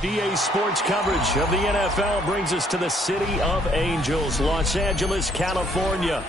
DA Sports coverage of the NFL brings us to the City of Angels, Los Angeles, California.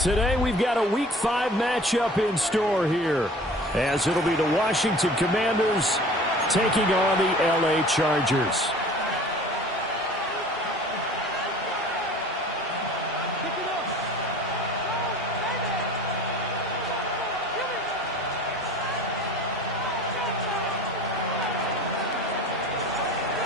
Today we've got a Week 5 matchup in store here, as it'll be the Washington Commanders taking on the LA Chargers.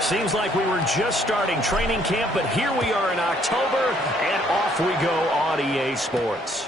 Seems like we were just starting training camp, but here we are in October, and off we go on EA Sports.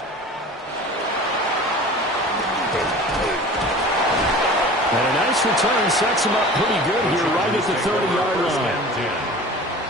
And a nice return sets them up pretty good here right at the 30-yard line.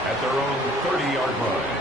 At their own 30-yard line.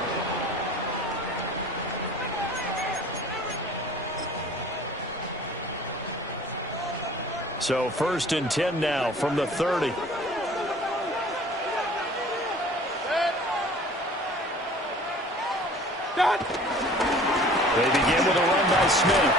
So 1st and 10 now from the 30. They begin with a run by Smith.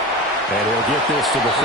And he'll get this to the 32.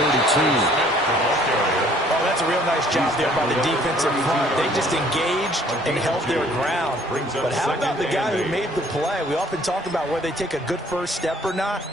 Oh, that's a real nice job there by the defensive front. They just engaged and held their ground. But how about the guy who made the play? We often talk about whether they take a good first step or not.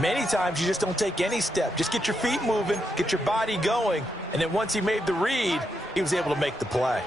Many times you just don't take any step. Just get your feet moving, get your body going. And then once he made the read, he was able to make the play.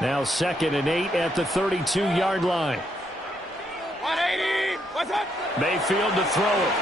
Now 2nd and 8 at the 32-yard line. 180. What's up? Mayfield to throw it.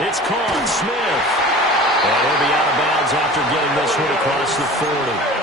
It's caught. Smith. And he'll be out of bounds after getting this one across the 40.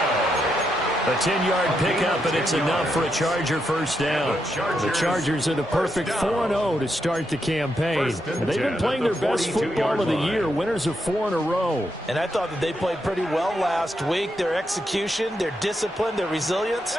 A 10-yard pickup, and it's enough for a Charger first down. The Chargers are the perfect 4-0 to start the campaign. And they've been playing their best football of the year, winners of 4 in a row. And I thought that they played pretty well last week. Their execution, their discipline, their resilience,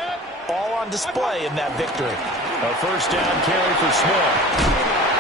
all on display in that victory. A first down carry for Smith.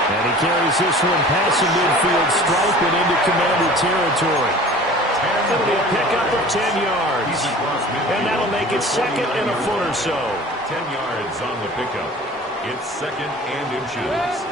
And he carries this one past the midfield stripe and into Commander territory. It'll be a pickup of 10 yards. And that'll make it 2nd and a foot or so. 10 yards on the pickup. It's 2nd and inches.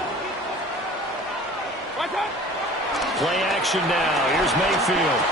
Play action now. Here's Mayfield.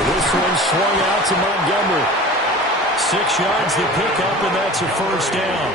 This one swung out to Montgomery. 6 yards the pickup, and that's a first down.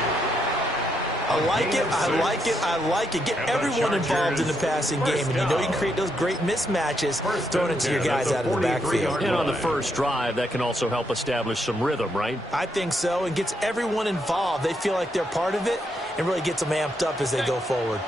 I like it, I like it, I like it. Get everyone involved in the passing game. And you know you can create those great mismatches throwing it to your guys out of the backfield. And on the first drive, that can also help establish some rhythm, right? I think so, and gets everyone involved. They feel like they're part of it and really gets them amped up as they go forward.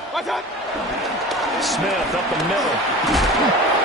Smith up the middle.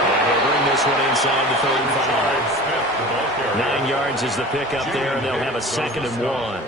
And he'll bring this one inside the 35. 9 yards is the pickup there, and they'll have a 2nd and 1.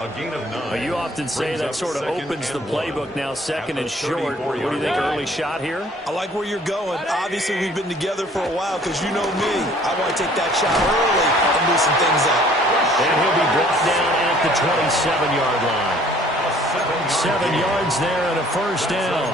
A gain of 9. You often say that sort of opens the playbook now, 2nd and short. What do you think, early shot here? I like where you're going. Obviously, we've been together for a while because you know me. I want to take that shot early and loosen things up. And he'll be brought down at the 27-yard line. 7 yards there and a first down.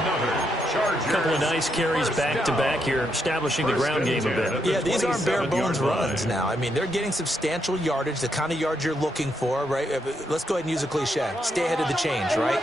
A couple of nice carries back-to-back here, establishing the ground game a bit. Yeah, these aren't bare-bones runs now. I mean, they're getting substantial yardage, the kind of yards you're looking for, right? Let's go ahead and use a cliche. Stay ahead of the change, right?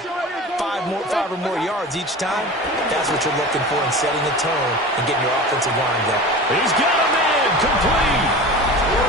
5 or more yards each time. That's what you're looking for in setting the tone and getting your offensive line going. He's got a man complete.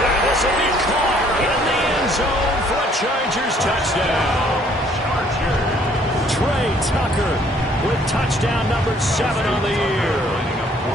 And this will be caught in the end zone for a Chargers touchdown. DRay Tucker with touchdown number 7 on the year.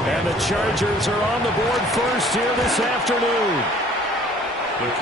And the Chargers are on the board first here this afternoon.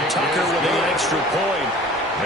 Tucker with an extra point.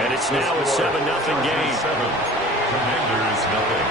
And it's now a 7-0 game. Commanders nothing.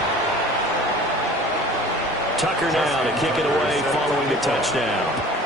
Tucker now to kick it away following the touchdown.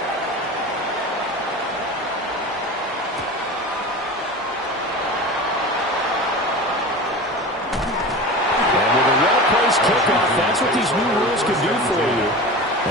Kickoff. That's what these new rules can do for you,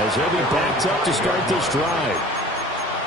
as he'll be backed up to start this drive.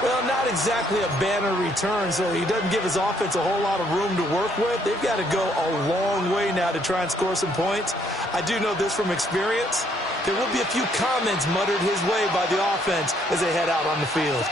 Well, not exactly a banner return, so he doesn't give his offense a whole lot of room to work with. They've got to go a long way now to try and score some points. I do know this from experience. There will be a few comments muttered his way by the offense as they head out on the field.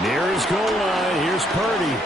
Near his goal line, here's Purdy.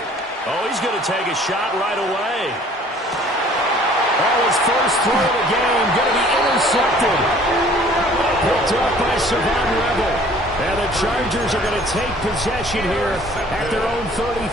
Oh, he's going to take a shot right away. Oh, his first throw of the game going to be intercepted. Picked up by Savon Rebel. And the Chargers are going to take possession here at their own 33.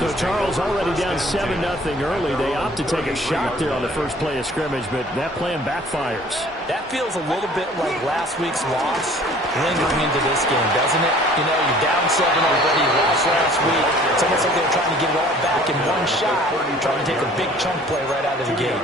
So Charles already down 7-0 early. They opt to take a shot there on the first play of scrimmage, but that plan backfires. That feels a little bit like last week's loss lingering into this game, doesn't it? You know, you're down 7 already, you lost last week. It's almost like they're trying to get it all back in one shot, trying to take a big chunk play right out of the gate.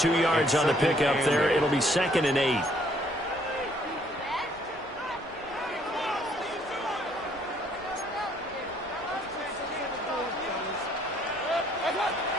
2 yards on the pickup there. It'll be 2nd and 8.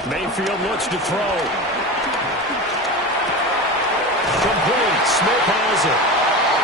Mayfield looks to throw. Complete. Smith has it.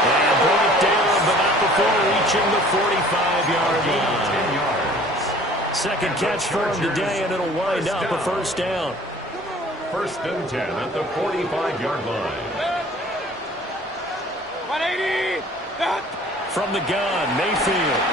And brought down, but not before reaching the 45-yard line. Second catch for him today, and it'll wind up a first down. 1st and 10 at the 45-yard line. 180. From the gun, Mayfield.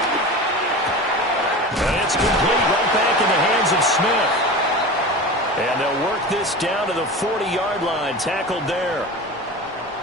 And it's complete, right back in the hands of Smith. And they'll work this down to the 40-yard line, tackled there.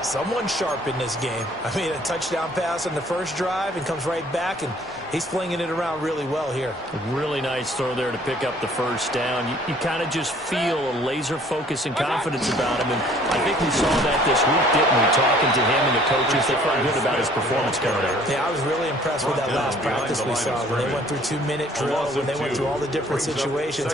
Someone sharp in this game. I mean, a touchdown pass on the first drive and comes right back, and he's flinging it around really well here. A really nice throw there to pick up the first down. You kind of just feel a laser focus and confidence about him, and I think we saw that this week, didn't we? Talking to him and the coaches, they felt good about his performance coming out. Yeah, I was really impressed with that last practice we saw when they went through 2-minute drills, when they went through all the different situations.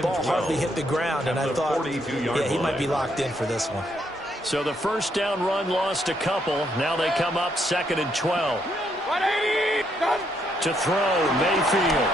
Ball hardly hit the ground, and I thought, yeah, he might be locked in for this one. So the first down run lost a couple. Now they come up 2nd and 12. 180. To throw, Mayfield.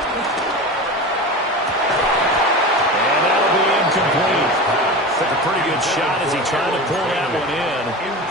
And that'll be incomplete. Took a pretty good shot as he tried to pull that one in.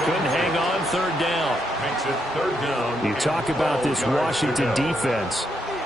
Couldn't hang on, 3rd down. Makes it 3rd down. You talk about this Washington defense.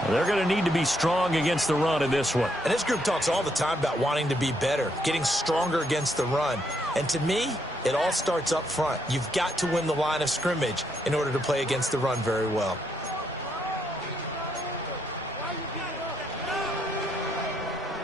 They're going to need to be strong against the run in this one. And this group talks all the time about wanting to be better, getting stronger against the run. And to me, it all starts up front. You've got to win the line of scrimmage in order to play against the run very well.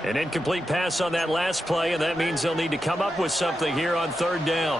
An incomplete pass on that last play, and that means they'll need to come up with something here on 3rd down.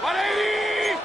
180.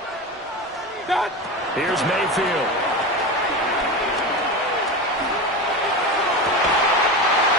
Here's Mayfield.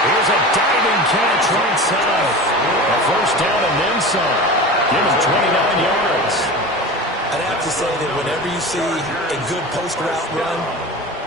Here's a diving catch right side. A first down and then some. Give him 29 yards. I'd have to say that whenever you see a good post-route run,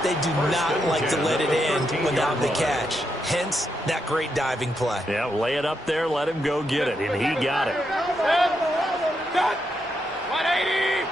they do not like to let it end without the catch. Hence, that great diving play. Yeah, lay it up there, let him go get it, and he got it. 180.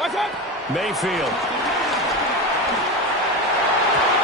What's up? Mayfield.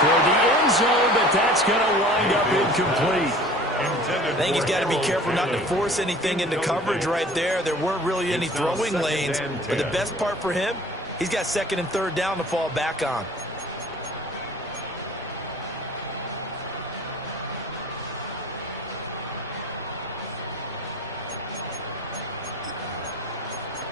Toward the end zone, but that's going to wind up incomplete. I think he's got to be careful not to force anything into coverage right there. There weren't really any throwing lanes, but the best part for him, he's got 2nd and 3rd down to fall back on.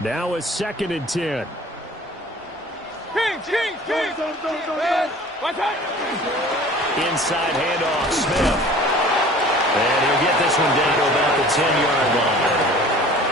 Now it's 2nd and 10. King. What's up? Inside handoff, Smith. And he'll get this one down to about the 10-yard line.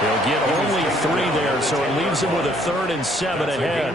He'll get only 3 there, so it leaves him with a 3rd and 7 ahead.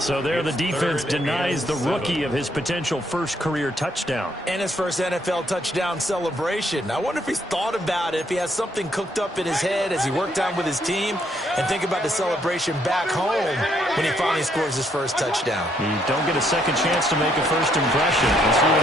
So there the defense denies the rookie of his potential first career touchdown. And his first NFL touchdown celebration. I wonder if he's thought about it, if he has something cooked up in his head as he worked on with his team, and think about the celebration back home when he finally scores his first touchdown. You don't get a second chance to make a first impression. And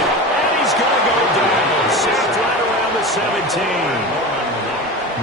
he's going to go down. Sacked right around the 17.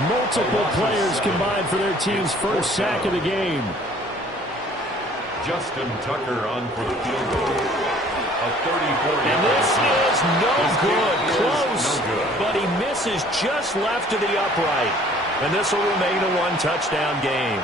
Multiple players combined for their team's first sack of the game. Justin Tucker on for the field goal. A 34-yard. And this is no good. Close, but he misses just left to the upright. And this will remain a 1-touchdown game.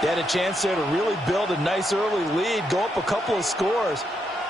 They had a chance there to really build a nice early lead, go up a couple of scores.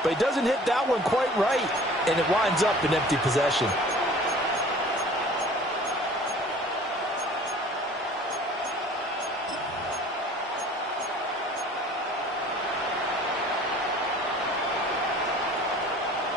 But he doesn't hit that one quite right, and it winds up an empty possession.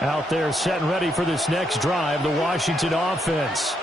Out there set and ready for this next drive, the Washington offense.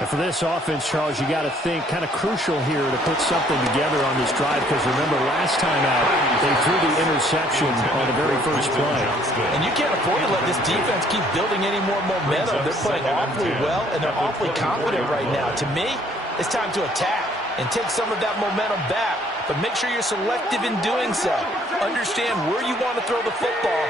And for this offense, Charles, you got to think kind of crucial here to put something together on this drive, because remember last time out they threw the interception on the very first play. And you can't afford to let this defense keep building any more momentum. They're playing awfully well, and they're awfully confident right now. To me, it's time to attack and take some of that momentum back, but make sure you're selective in doing so. Understand where you want to throw the football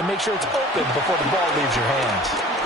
and make sure it's open before the ball leaves your hands.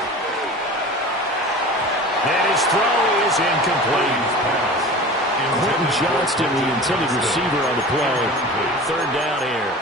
And his throw is incomplete. Quentin Johnston, the intended receiver on the play. Third down here.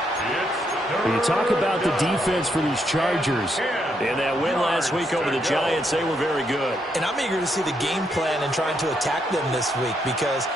When you talk about the defense for these Chargers, in that win last week over the Giants, they were very good. And I'm eager to see the game plan and trying to attack them this week, because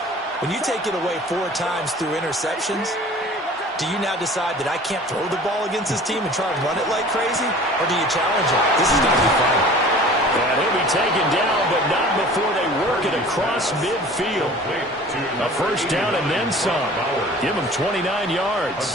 when you take it away 4 times through interceptions, do you now decide that I can't throw the ball against this team and try and run it like crazy? Or do you challenge it? This is going to be fun. And he'll be taken down, but not before they work it across midfield. A first down and then some. Give them 29 yards.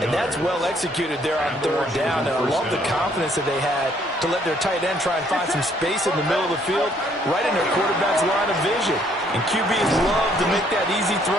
And that's well executed there on third down. And I love the confidence that they had to let their tight end try and find some space in the middle of the field, right in their quarterback's line of vision. And QBs love to make that easy throw,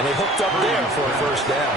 and they hooked up there for a first down.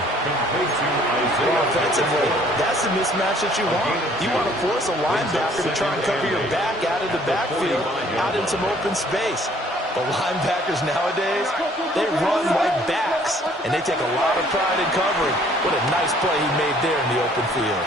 Offensively, that's the mismatch that you want. You want to force a linebacker to try and cover your back out of the backfield, out in some open space. But linebackers nowadays, they run like backs, and they take a lot of pride in covering. What a nice play he made there in the open field.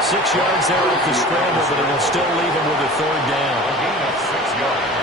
6 yards there off the scramble, but it will still leave him with a third down. A gain of 6 yards.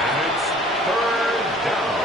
And it's third down.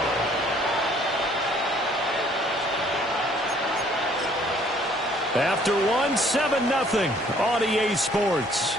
After one, 7-0 on EA Sports.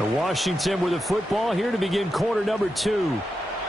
Washington with the football here to begin quarter number 2,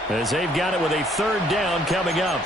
as they've got it with a third down coming up.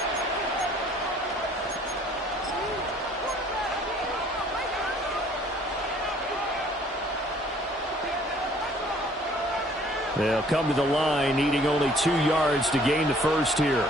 They'll come to the line, needing only 2 yards to gain the first here.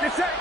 Get set.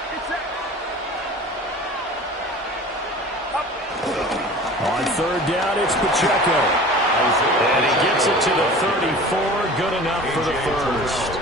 On third down, it's Pacheco. And he gets it to the 34, good enough for the first.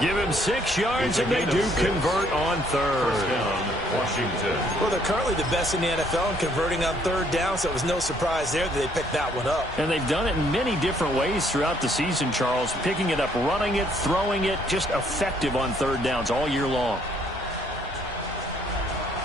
Give him 6 yards, and they do convert on third. First down, Washington. Well, they're currently the best in the NFL in converting on third down, so it was no surprise there that they picked that one up. And they've done it in many different ways throughout the season, Charles. Picking it up, running it, throwing it, just effective on third downs all year long.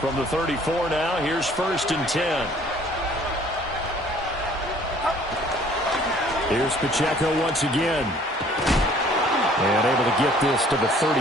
From the 34 now, here's 1st and 10. Here's Pacheco once again. And able to get this to the 31.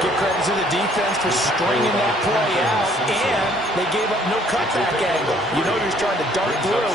Give credit to the defense for stringing that play out, and they gave up no cutback angle. You know he's trying to dart through.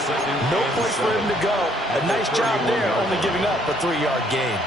No place for him to go. A nice job there, only giving up a 3-yard gain.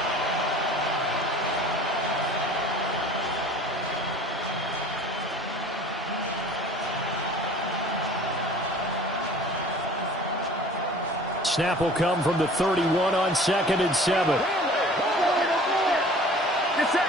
Snap will come from the 31 on 2nd and 7. Get set.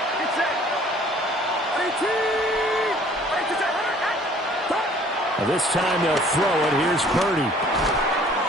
Now this time they'll throw it. Here's Purdy.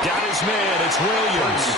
Got his man. It's Williams.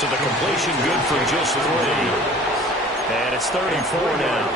So the completion good for just 3. And it's 34 now.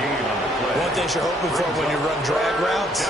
One thing you're hoping for when you run drag routes,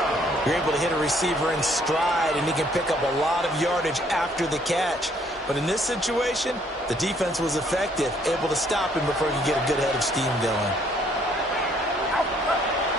you're able to hit a receiver in stride, and he can pick up a lot of yardage after the catch. But in this situation, the defense was effective, able to stop him before he could get a good head of steam going.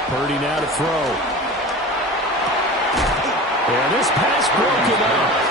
Purdy now to throw. And this pass broken up.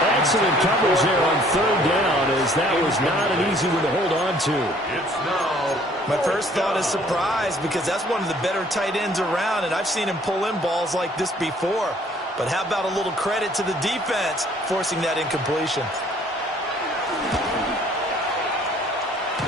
Excellent coverage there on third down, as that was not an easy one to hold on to. It's now. My first thought is surprise, because that's one of the better tight ends around, and I've seen him pull in balls like this before. But how about a little credit to the defense forcing that incompletion?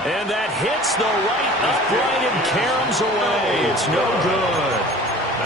And that hits the right upright and caroms away. It's no good.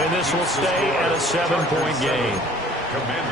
And this will stay at a 7-point game.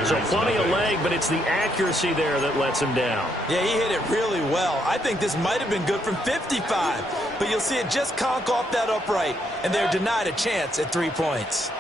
So plenty of leg, but it's the accuracy there that lets him down. Yeah, he hit it really well. I think this might have been good from 55, but you'll see it just conk off that upright, and they're denied a chance at 3 points.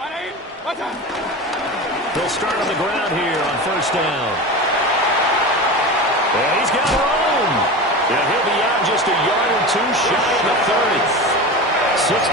They'll start on the ground here on first down. And he's got room. And he'll be out just a yard or two shy of the 30. 65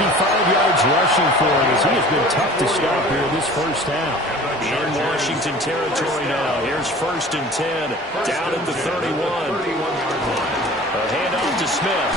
yards rushing for him as he has been tough to stop here this first half. In Washington territory now. Here's 1st and 10. Down at the 31. A handoff to Smith.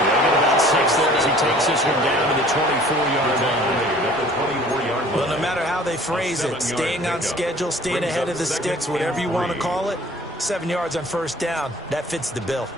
They get about 6 there as he takes this one down to the 24-yard line. Well, no matter how they phrase it, staying on schedule, staying ahead of the sticks, whatever you want to call it, 7 yards on 1st down, that fits the bill.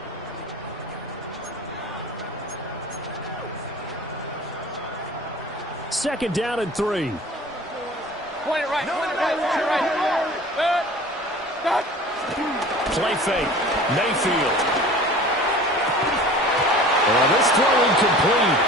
Second down and 3. Point it right, point it right, point it right. Good. Play fake. Mayfield. This throw incomplete.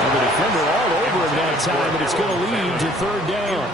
And the defender all over him that time, and it's going to lead to 3rd down.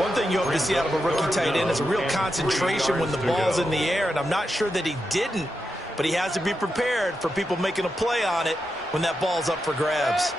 One thing you hope to see out of a rookie tight end is a real concentration when the ball's in the air, and I'm not sure that he didn't, but he has to be prepared for people making a play on it when that ball's up for grabs.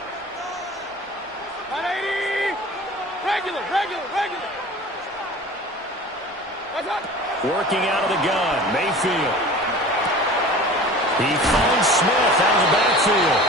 180. Regular. What's up? Working out of the gun. Mayfield. He finds Smith out of the backfield.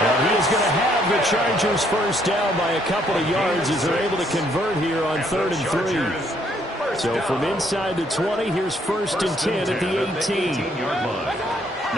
And he is going to have the Chargers 1st down by a couple of yards as they're able to convert here on 3rd and 3. So from inside the 20, here's 1st and 10 at the 18.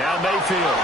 Now Mayfield.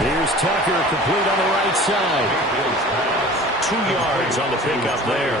Here's Tucker, complete on the right side. 2 yards on the pickup there.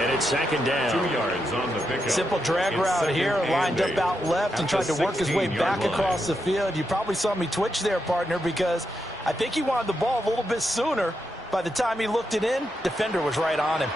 And it's 2nd down. 2 yards on the pickup. Simple drag route here, lined up out left and tried to work his way back across the field. You probably saw me twitch there, partner, because I think he wanted the ball a little bit sooner. By the time he looked it in, defender was right on him.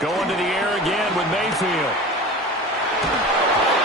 Going to the air again with Mayfield.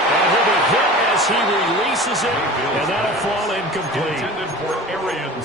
And he'll be hit as he releases it, and that'll fall incomplete.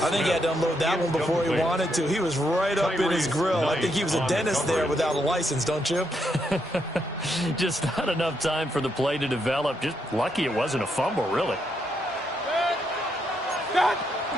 I think he had to unload that one before he wanted to. He was right up in his grill. I think he was a dentist there without a license, don't you? Just not enough time for the play to develop. Just lucky it wasn't a fumble, really.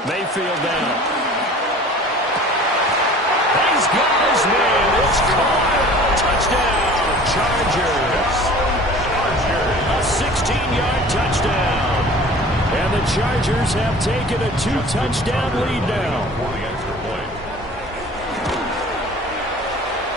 Mayfield down. He's got his man. It's caught. Touchdown, Chargers. A 16-yard touchdown. And the Chargers have taken a 2-touchdown lead now.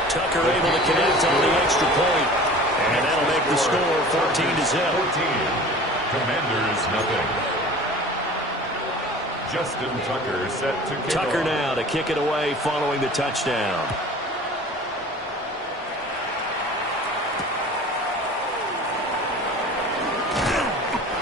Tucker able to connect on the extra point. And that'll make the score 14-0. Commanders nothing. Justin Tucker set to kick Tucker off. now to kick it away following the touchdown.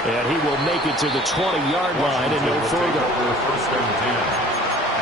And he will make it to the 20-yard line and no further. 1st and 10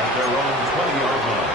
at their own 20-yard line.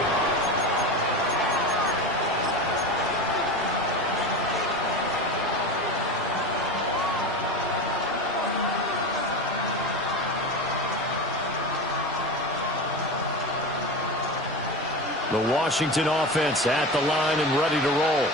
The Washington offense at the line and ready to roll.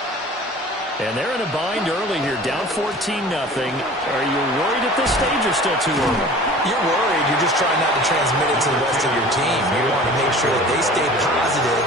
And they're in a bind early here, down 14-0. Are you worried at this stage or still too early? You're worried. You're just trying not to transmit it to the rest of your team. You want to make sure that they stay positive.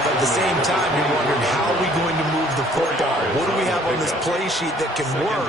But at the same time, you're wondering, how are we going to move the football? What do we have on this play sheet that can work?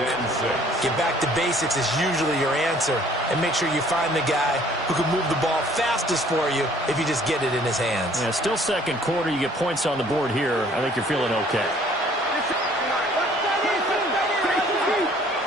Get back to basics is usually your answer. And make sure you find the guy who can move the ball fastest for you if you just get it in his hands. Yeah, still 2nd quarter. You get points on the board here. I think you're feeling okay.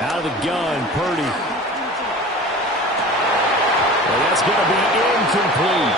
Out of the gun, Purdy. Well, that's going to be incomplete.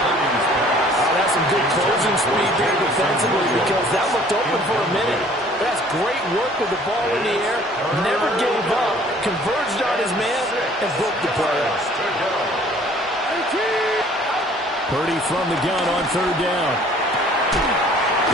That's some good closing speed there defensively, because that looked open for a minute. That's great work with the ball in the air. Never gave up. Converged on his man and broke the play. Purdy from the gun on 3rd down.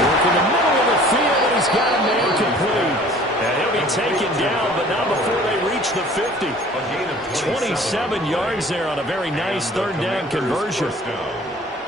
Work in the middle of the field, and he's got a man complete. And he'll be taken down, but not before they reach the 50. 27 yards there on a very nice 3rd down conversion.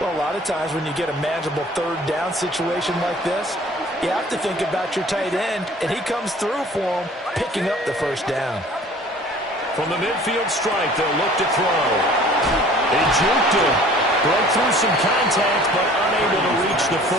Well, a lot of times when you get a manageable 3rd down situation like this, you have to think about your tight end, and he comes through for him, picking up the 1st down. From the midfield stripe, they'll look to throw. They juked him. Broke through some contact, but unable to reach the 40.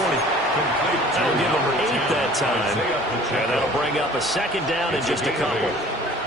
That'll give them 8 that time. And that'll bring up a second down in just a couple.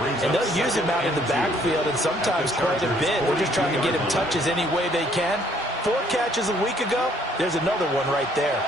And they'll use him out in the backfield, and sometimes quite a bit. They're just trying to get him touches any way they can. 4 catches a week ago. There's another one right there.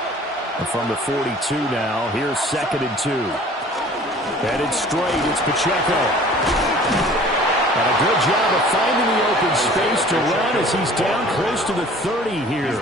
And from the 42 now, here's 2nd and 2. Headed straight, it's Pacheco. And a good job of finding the open space to run as he's down close to the 30 here.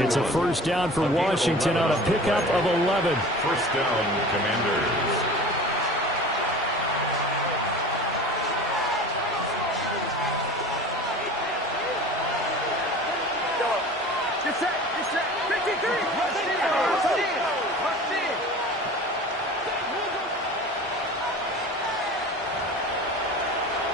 It's a first down for Washington on a pickup of 11. First down, Commanders.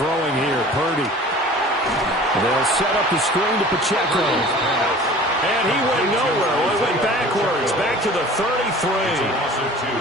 Throwing here, Purdy. They'll set up the screen to Pacheco. And he went nowhere. Well, he went backwards, back to the 33. It's a loss of 2.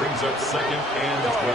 Brings up 2nd and 12.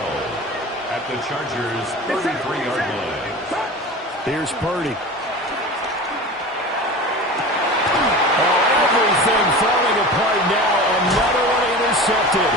At the Chargers' 33-yard line. Here's Purdy. Oh, everything falling apart now. Another one intercepted.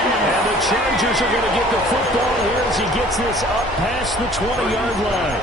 And the Chargers are going to get the football here as he gets this up past the 20-yard line.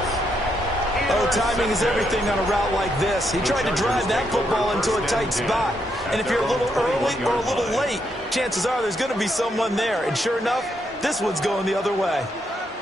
Oh, timing is everything on a route like this. He tried to drive that football into a tight spot. And if you're a little early or a little late, chances are there's going to be someone there. And sure enough, this one's going the other way.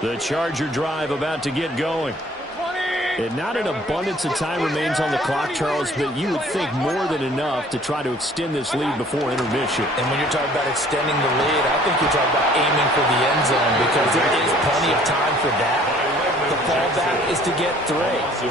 The Charger drive about to get going. And not an abundance of time remains on the clock, Charles, but you would think more than enough to try to extend this lead before intermission. And when you're talking about extending the lead, I think you're talking about aiming for the end zone because there is plenty of time for that. The fallback is to get 3.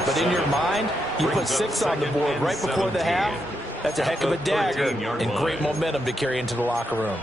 But in your mind, you put 6 on the board right before the half. That's a heck of a dagger and great momentum to carry into the locker room.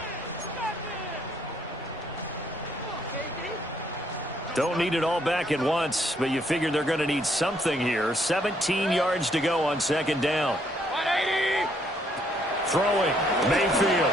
Don't need it all back at once, but you figure they're going to need something here. 17 yards to go on 2nd down. 180. Throwing, Mayfield.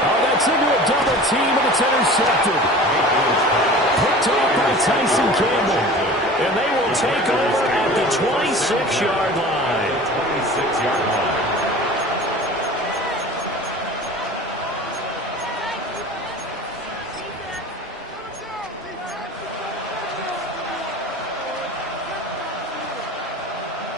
Oh, that's into a double team, and it's intercepted. Picked off by Tyson Campbell. And they will take over at the 26-yard line. 26-yard line.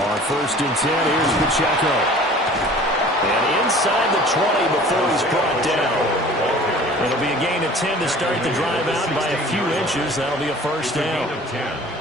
On 1st and 10, here's Pacheco. And inside the 20 before he's brought down. It'll be a gain of 10 to start the drive out by a few inches. That'll be a first down.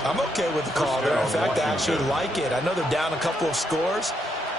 I'm okay with the call there. In fact, I actually like it. I know they're down a couple of scores,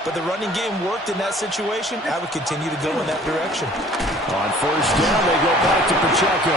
but the running game worked in that situation. I would continue to go in that direction. On 1st down, they go back to Pacheco.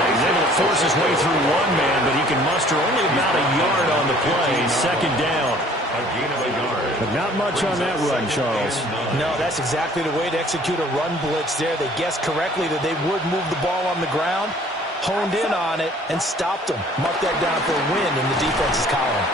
He's able to force his way through one man, but he can muster only about a yard on the play. 2nd down. A gain of a yard. But not much on that run, Charles. No, that's exactly the way to execute a run blitz there. They guessed correctly that they would move the ball on the ground, honed in on it, and stopped them. Mark that down for a win in the defense's column.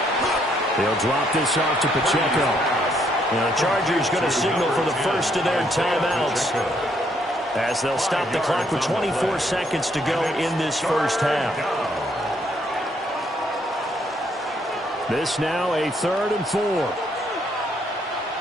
They'll drop this off to Pacheco. And the Chargers going to signal for the first of their timeouts, as they'll stop the clock with 24 seconds to go in this first half. This now a 3rd and 4.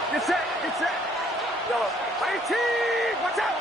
Get set. Yellow. 18. Watch out.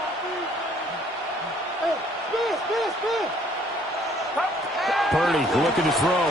Purdy looking to throw.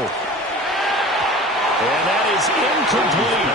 And that is incomplete.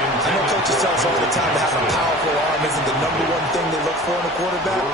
I know coaches tell us all the time that having a powerful arm isn't the #1 thing they look for in a quarterback.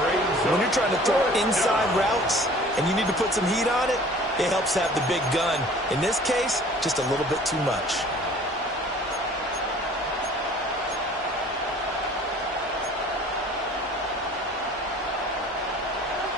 When you're trying to throw inside routes and you need to put some heat on it, it helps have the big gun. In this case, just a little bit too much.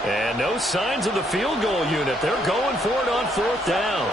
And no signs of the field goal unit. They're going for it on 4th down.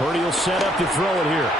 Purdy will set up to throw it here.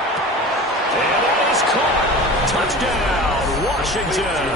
And that is caught. Touchdown, Washington.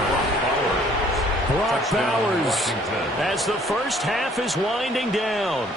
Brock Bowers as the first half is winding down.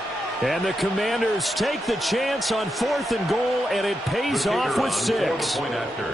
And the Commanders take the chance on 4th and goal, and it pays off with 6. Point after.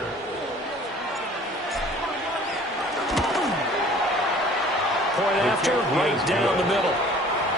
Point after, right down the middle.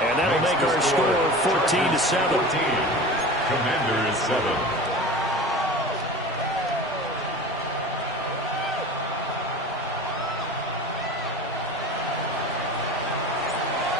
And that'll make our score 14-7. 14. Commanders 7.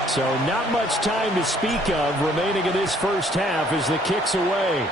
So not much time to speak of remaining in this first half as the kick's away.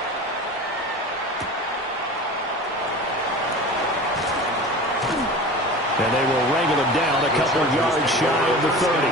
And they will wrangle him down a couple of yards shy of the 30.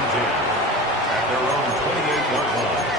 At their own 28-yard line.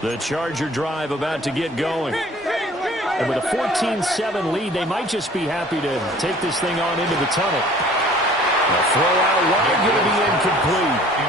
The Charger drive about to get going. And with a 14-7 lead, they might just be happy to take this thing on into the tunnel. A throw out wide, going to be incomplete.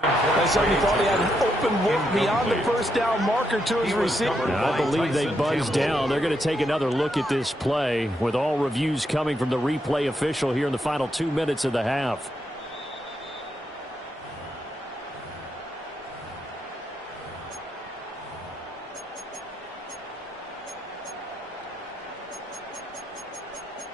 I certainly thought he had an open look beyond the first down marker to his receiver. I believe they buzzed down. They're going to take another look at this play with all reviews coming from the replay official here in the final 2 minutes of the half.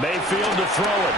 Mayfield to throw it.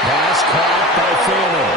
Pass caught by Phelan.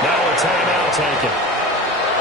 Now a timeout taken.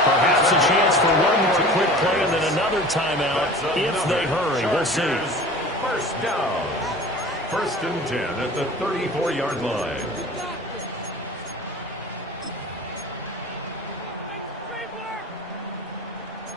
Perhaps a chance for one more quick play and then another timeout if they hurry. We'll see. First down. 1st and 10 at the 34-yard line.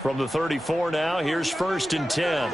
From the 34 now, here's 1st and 10.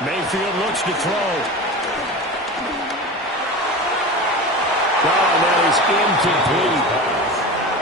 Mayfield looks to throw. Oh, that is incomplete.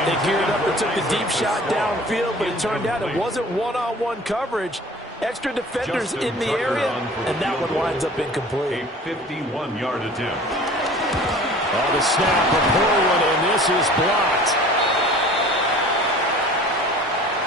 They geared up and took the deep shot downfield, but it turned out it wasn't one-on-one coverage. Extra defenders in the area, and that one winds up incomplete. A 51-yard attempt. Oh, the snap, a poor one, and this is blocked.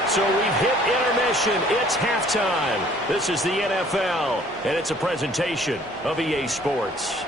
So we've hit intermission. It's halftime. This is the NFL, and it's a presentation of EA Sports.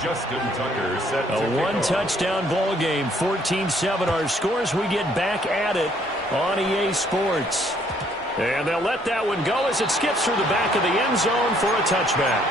Justin Tucker set to a one-touchdown ball game, 14-7 our scores. We get back at it on EA Sports. And they'll let that one go as it skips through the back of the end zone for a touchback.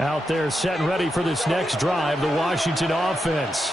Out there set and ready for this next drive, the Washington offense.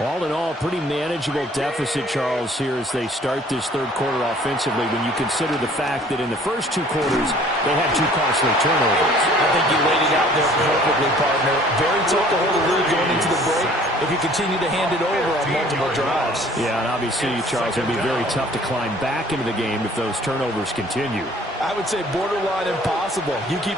All in all, pretty manageable deficit, Charles, here as they start this third quarter offensively when you consider the fact that in the first 2 quarters, they had 2 costly turnovers. I think you laid it out there perfectly, partner. Very tough to hold the lead going into the break if you continue to hand it over on multiple drives. Yeah, and obviously, Charles, it would be very tough to climb back into the game if those turnovers continue. I would say borderline impossible. You keep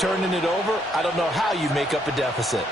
turning it over, I don't know how you make up a deficit.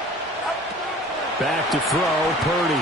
Back to throw, Purdy.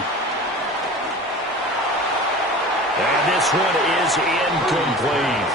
And this one is incomplete.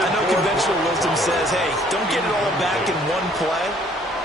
I know conventional wisdom says, hey, don't get it all back in one play.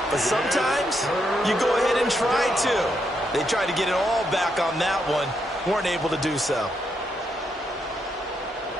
But sometimes you go ahead and try to. They tried to get it all back on that one. Weren't able to do so.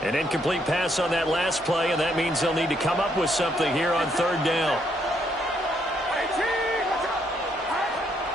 An incomplete pass on that last play, and that means they'll need to come up with something here on 3rd down.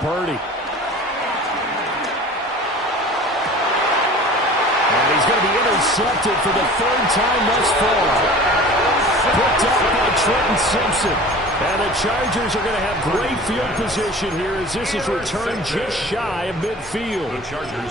Purdy. He's going to be intercepted for the 3rd time thus far. Picked up by Trenton Simpson. And the Chargers are going to have great field position here as this is returned just shy of midfield.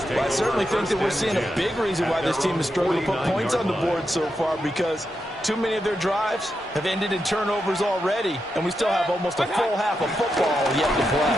Well, I certainly think that we're seeing a big reason why this team has struggled to put points on the board so far, because too many of their drives have ended in turnovers already, and we still have almost a full half of football yet to play.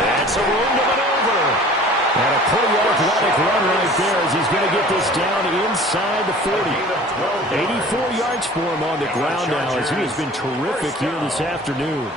That's a room to maneuver. And a pretty athletic run right there as he's going to get this down inside the 40. 84 yards for him on the ground now as he has been terrific here this afternoon.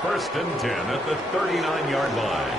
1st and 10 at the 39-yard line.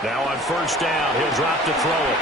Now on 1st down, he'll drop to throw it.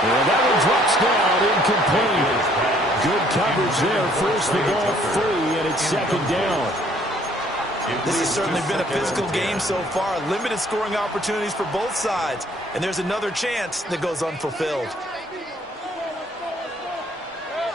Well, that one drops down, incomplete. Good coverage there, forced the ball free, and it's 2nd down. This has certainly been a physical game so far. Limited scoring opportunities for both sides. And there's another chance that goes unfulfilled.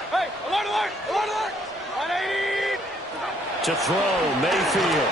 Hey, alert, alert, alert, alert. 180. To throw, Mayfield.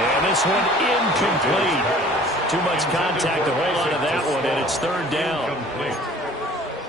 And this one incomplete. Too much contact to hold on to that one, and it's 3rd down.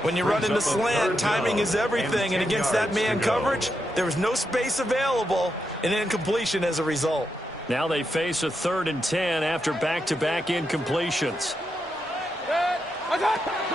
When you run into slant, timing is everything, and against that man coverage, there was no space available, and incompletion as a result. Now they face a 3rd and 10 after back-to-back incompletions.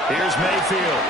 Here's Mayfield.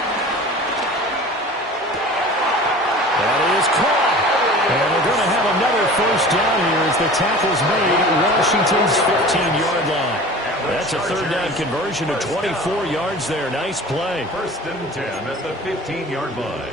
That is caught. And they're going to have another 1st down here as the tackle's made at Washington's 15-yard line. That's a 3rd down conversion of 24 yards there. Nice play. 1st and 10 at the 15-yard line.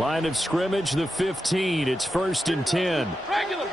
Line of scrimmage, the 15. It's 1st and 10. Regular.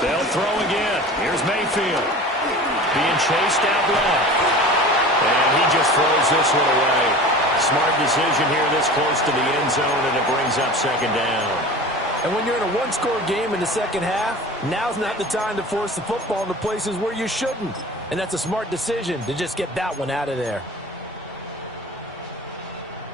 They'll throw again. Here's Mayfield. Being chased out left. And he just throws this one away. Smart decision here this close to the end zone, and it brings up 2nd down. And when you're in a one-score game in the second half, now's not the time to force the football into places where you shouldn't. And that's a smart decision to just get that one out of there.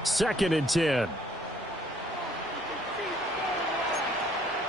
2nd and 10.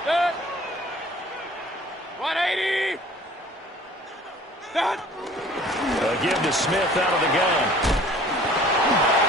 Good. 180. Done. Give to Smith out of the gun.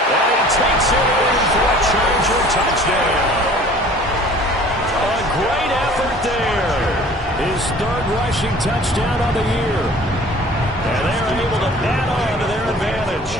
And he takes it in for a Charger touchdown. A great effort there. His 3rd rushing touchdown of the year. And they're able to add on to their advantage.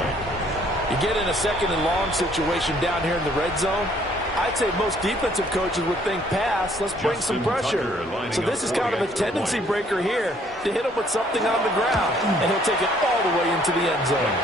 You get in a 2nd and long situation down here in the red zone, I'd say most defensive coaches would think pass, let's bring some pressure. So this is kind of a tendency breaker here to hit him with something on the ground, and he'll take it all the way into the end zone.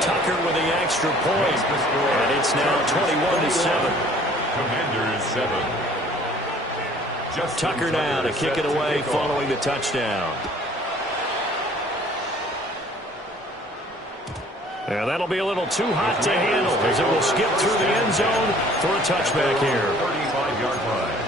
Tucker with the extra point, and it's now 21-7. Commanders 7. Tucker now to kick it away following the touchdown. And that'll be a little too hot to handle as it will skip through the end zone for a touchback here. 35-yard line.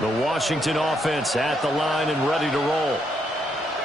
The Washington offense at the line and ready to roll.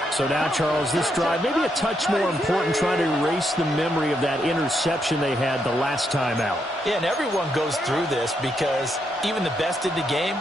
So now, Charles, this drive maybe a touch more important, trying to erase the memory of that interception they had the last time out. Yeah, and everyone goes through this because even the best in the game,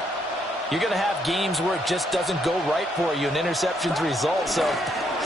you're going to have games where it just doesn't go right for you and interceptions result. So,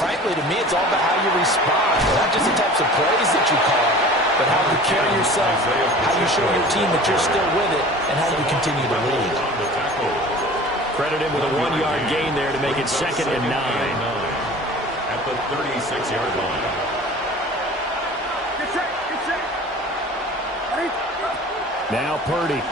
frankly, to me, it's all about how you respond, not just the types of plays that you call, but how you carry yourself, how you show your team that you're still with it, and how you continue to lead. Credit him with a 1-yard gain there to make it 2nd and 9. At the 36-yard line. Now Purdy.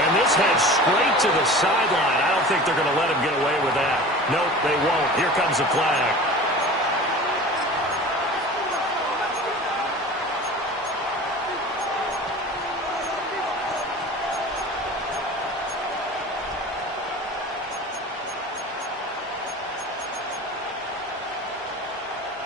And this heads straight to the sideline. I don't think they're going to let him get away with that. Nope, they won't. Here comes the flag.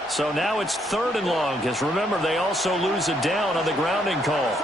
So now it's 3rd and long, because remember, they also lose a down on the grounding call.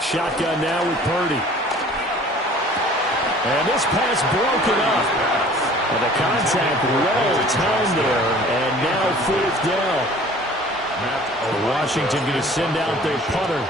Shotgun now with Purdy. And this pass broken up. And the contact well timed there. And now 4th down. Washington going to send out their punter.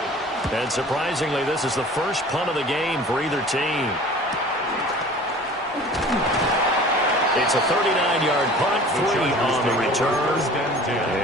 And surprisingly, this is the first punt of the game for either team. It's a 39-yard punt, 3 on the return.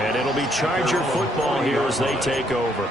And it'll be Charger football here as they take over.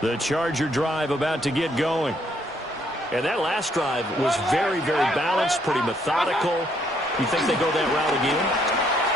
The Charger drive about to get going. And that last drive was very, very balanced, pretty methodical. You think they go that route again?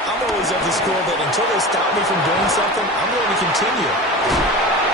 I'm always of the school that until they stop me from doing something, I'm going to continue.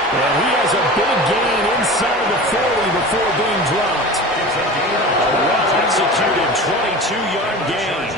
And he has a big gain inside the 40 before being dropped. A well-executed 22-yard gain.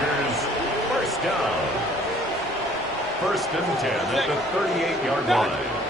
First down. 1st and 10 at the 38-yard line.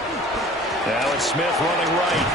Now it's Smith running right.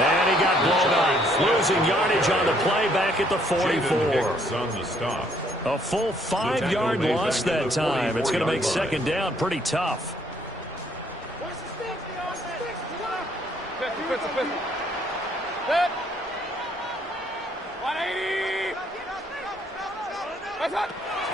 And he got blown up. Losing yardage on the play back at the 44. On the stop. A full 5-yard loss that time. It's going to make 2nd down pretty tough.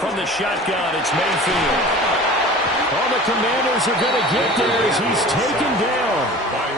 From the shotgun, it's Mayfield. All the Commanders are going to get there as he's taken down by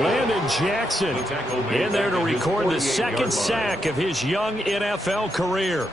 Landon Jackson. In there to record the 2nd sack of his young NFL career.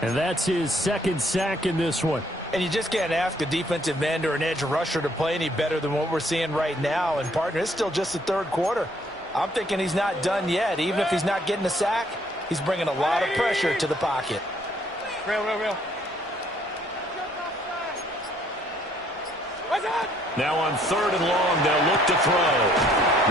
And that's his 2nd sack in this one. And you just can't ask a defensive end or an edge rusher to play any better than what we're seeing right now. And, partner, it's still just the 3rd quarter. I'm thinking he's not done yet. Even if he's not getting a sack, he's bringing a lot of pressure to the pocket. Real. Now on 3rd and long, they'll look to throw.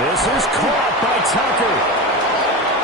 This is caught by Tucker.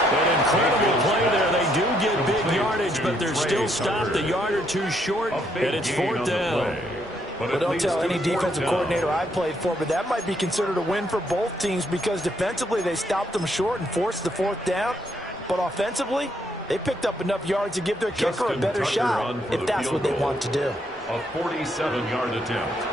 An incredible play there. They do get big yardage, but they're still stopped a yard or two short, and it's 4th down. But don't tell any defensive coordinator I've played for, but that might be considered a win for both teams because defensively they stopped them short and forced the 4th down. But offensively, they picked up enough yards to give their kicker a better shot if that's what they want to do. A 47-yard attempt.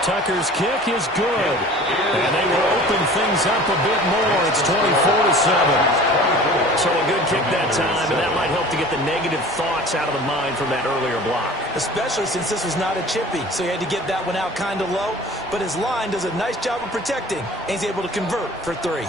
Tucker's kick is good. And they will open things up a bit more. It's 24-7. So a good kick that time, and that might help to get the negative thoughts out of the mind from that earlier block. Especially since this was not a chippy, so he had to get that one out kind of low. But his line does a nice job of protecting, and he's able to convert for 3.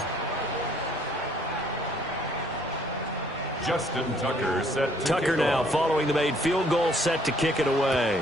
Justin Tucker set to Tucker now following the made field goal, set to kick it away.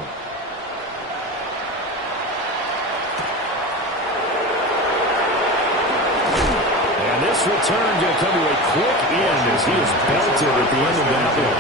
And this return going to come to a quick end as he is belted at the end of that one.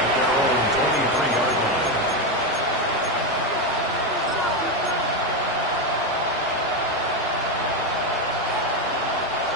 At their own 23-yard line.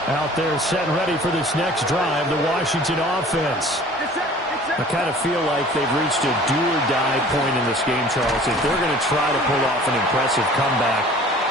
Out there set and ready for this next drive, the Washington offense. I kind of feel like they've reached a do-or-die point in this game, Charles. If they're going to try to pull off an impressive comeback,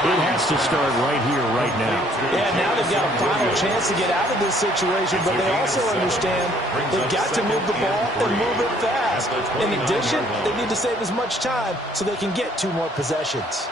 it has to start right here, right now. Yeah, now they've got a final chance to get out of this situation, but they also understand they've got to move the ball and move it fast. In addition, they need to save as much time so they can get 2 more possessions.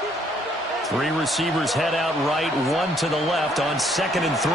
3 receivers head out right, 1 to the left on 2nd and 3.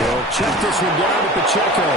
They'll check this one down to Pacheco.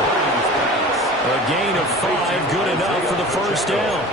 A gain of 5, good enough for the 1st down.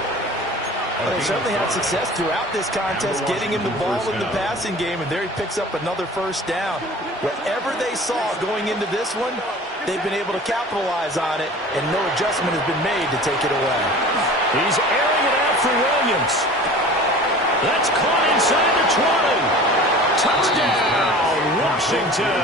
Well, they certainly had success throughout this contest, getting him the ball in the passing game, and there he picks up another 1st down. Whatever they saw going into this one, they've been able to capitalize on it, and no adjustment has been made to take it away. He's airing it out for Williams. That's caught inside the 20. Touchdown, Washington.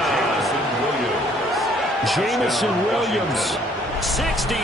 Jamison Williams, 66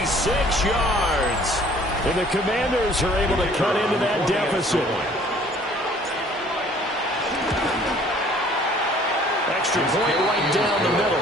yards. And the Commanders are able to cut into that deficit. Extra point right down the middle.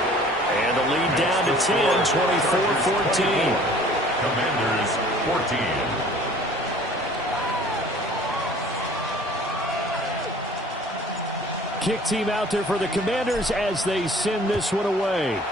And the lead down to 10, 24-14. Commanders 14. Kick team out there for the Commanders as they send this one away.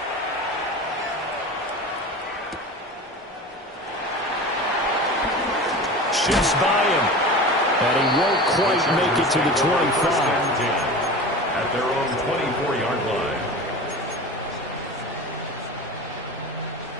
And he won't quite make it to the 25. At their own 24-yard line.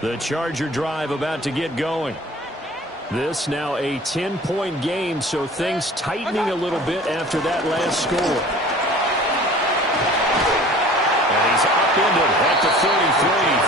The Charger drive about to get going. This now a 10-point game, so things tightening a little bit after that last score. And he's upended at the 43,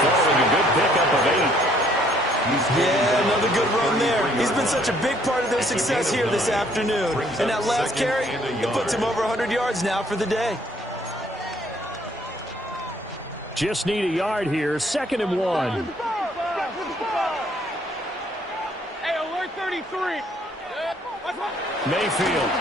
following a good pickup of 8. Yeah, another good run there. He's been such a big part of their success here this afternoon. And that last carry, it puts him over 100 yards now for the day. Just need a yard here, 2nd and 1. Hey, alert 33. Mayfield.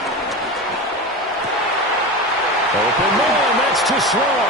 Open man, that's too slow.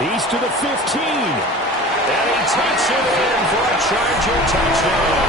He's to the 15. And he takes it in for a Charger touchdown.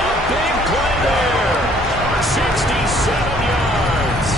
A big play there. 67 yards.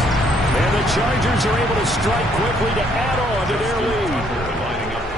And the Chargers are able to strike quickly to add on to their lead.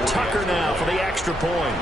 Tucker now for the extra point.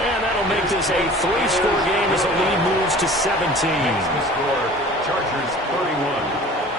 And that'll make this a 3-score game as the lead moves to 17. Makes the score, Chargers 31,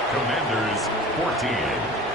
Commanders 14.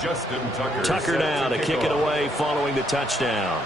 Justin Tucker now to kick it away following the touchdown.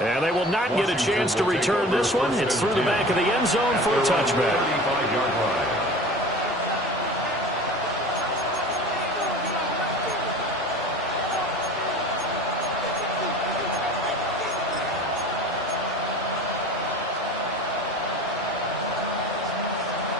And they will not get a chance to return this one. It's through the back of the end zone for a touchback. 35-yard line.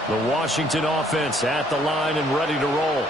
The Washington offense at the line and ready to roll.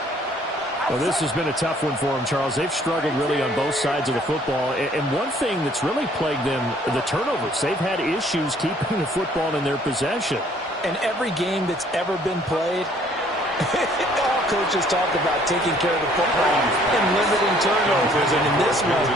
Well, this has been a tough one for them, Charles. They've struggled really on both sides of the football. And one thing that's really plagued them, the turnovers. They've had issues keeping the football in their possession. And every game that's ever been played, all coaches talk about taking care of the football and limiting turnovers. And in this one,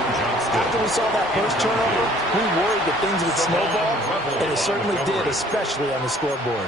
after we saw that first turnover, we worried that things would snowball, and it certainly did, especially on the scoreboard.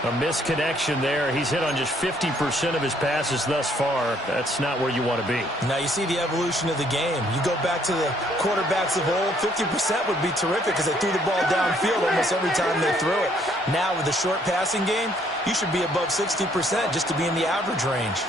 A misconnection there. He's hit on just 50% of his passes thus far. That's not where you want to be. Now you see the evolution of the game. You go back to the quarterbacks of old, 50% would be terrific because they threw the ball downfield almost every time they threw it. Now with the short passing game, you should be above 60% just to be in the average range.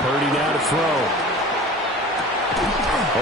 Purdy now to throw.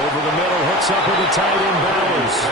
Over the middle, hooks up with the tight end Bowers.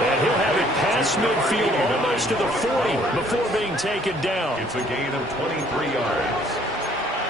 And he'll have it past midfield almost to the 40 before being taken down. It's a gain of 23 yards.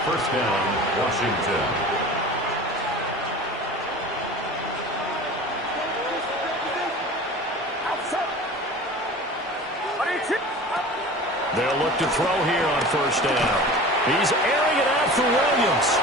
First down, Washington. They'll look to throw here on first down. He's airing it out for Williams.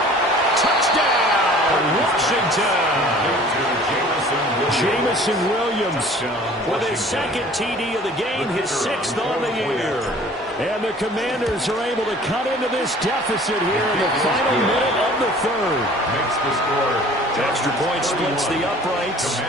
Touchdown, Washington. Jamison Williams with his second TD of the game, his 6th on the year. And the Commanders are able to cut into this deficit here in the final minute of the 3rd. Makes the score. Extra point splits the uprights.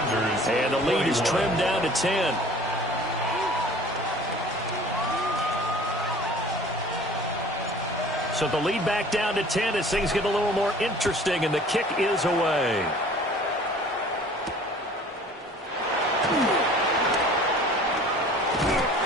And the lead is trimmed down to 10. So the lead back down to 10 as things get a little more interesting, and the kick is away.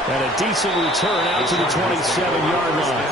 And a decent return out to the 27-yard line.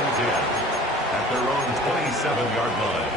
At their own 27-yard line.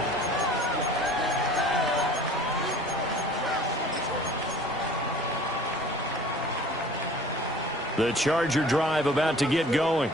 The Charger drive about to get going.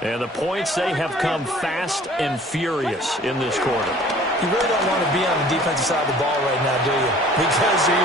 And the points, they have come fast and furious in this quarter. You really don't want to be on the defensive side of the ball right now, do you? Because he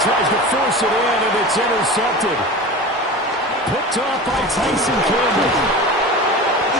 tries to force it in, and it's intercepted. Picked off by Tyson Campbell.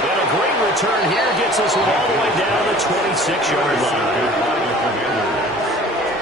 And a great return here gets us all the way down the 26-yard line.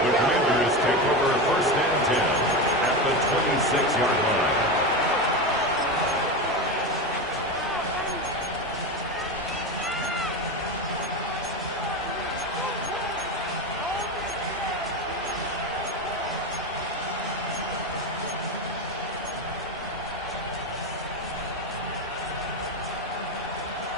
The Commanders take over first and 10 at the 26-yard line.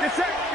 Get set.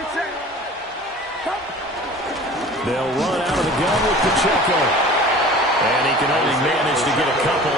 They'll run out of the gun with Pacheco. And he can only manage to get a couple.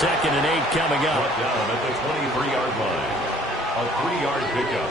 2nd and 8 coming up. Down at the 23-yard line. A 3-yard pickup.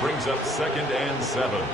Brings up 2nd and 7.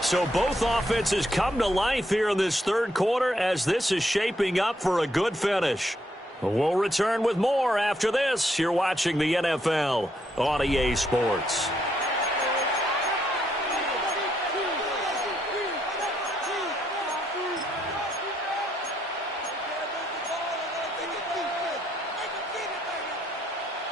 So both offenses come to life here in this third quarter as this is shaping up for a good finish. We'll return with more after this. You're watching the NFL on EA Sports.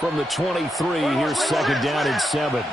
From the 23, here's 2nd down and 7.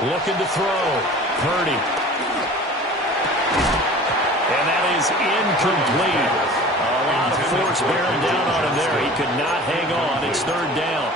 Looking to throw. Purdy. And that is incomplete. A lot of force bearing down on him there. He could not hang on. It's 3rd down.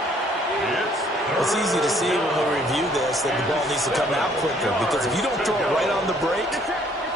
It's easy to see when we review this that the ball needs to come out quicker, because if you don't throw it right on the break,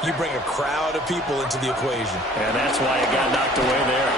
you bring a crowd of people into the equation. And that's why it got knocked away there.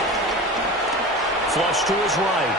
Flush to his right.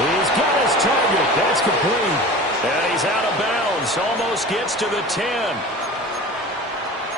He's got his target. That's complete. And he's out of bounds. Almost gets to the 10.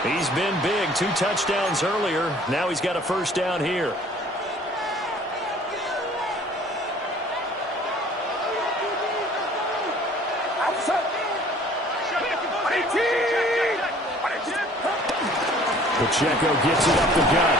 He's been big. 2 touchdowns earlier. Now he's got a 1st down here. Pacheco gets it up the gut.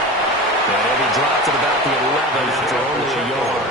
And he dropped it about the 11 after only a yard.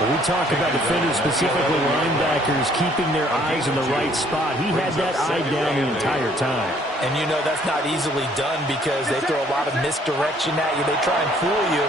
When we talk about defenders, specifically linebackers, keeping their eyes in the right spot, he had that eye down the entire time. And you know that's not easily done because they throw a lot of misdirection at you. They try and fool you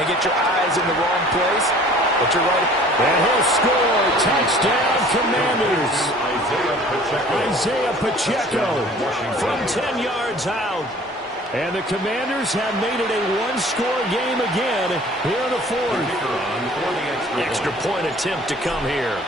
and get your eyes in the wrong place. But you're right. And he'll score. Touchdown, Commanders. Isaiah Pacheco from 10 yards out. And the Commanders have made it a 1-score game again here in the 4th. Extra point attempt to come here.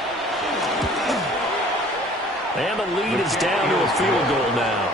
And the lead is down to a field goal now.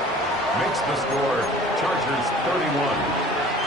Makes the score Chargers 31,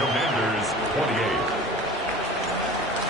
Commanders 28.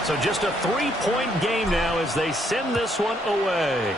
So just a 3-point game now as they send this one away.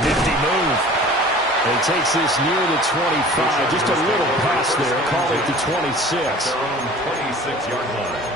Nifty move. And he takes this near the 25. Just a little pass there. Call it the 26. Their own 26-yard line.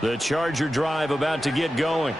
The Charger drive about to get going.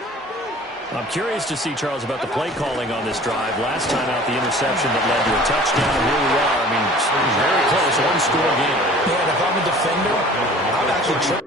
I'm curious to see, Charles, about the play calling on this drive. Last time out, the interception that led to a touchdown, and here we are. I mean, very close, 1-score game. Yeah, and if I'm a defender, I'm actually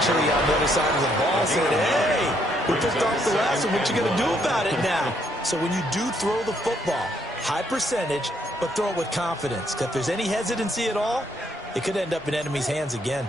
eventually on the other side of the ball said, hey, we picked off the last one. What you going to do about it now? So when you do throw the football, high percentage, but throw it with confidence. Because if there's any hesitancy at all, it could end up in enemy's hands again.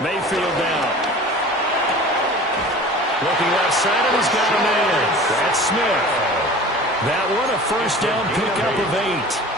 Mayfield down. Looking left side, and he's got a man. That's Smith. That one a 1st down pickup of 8.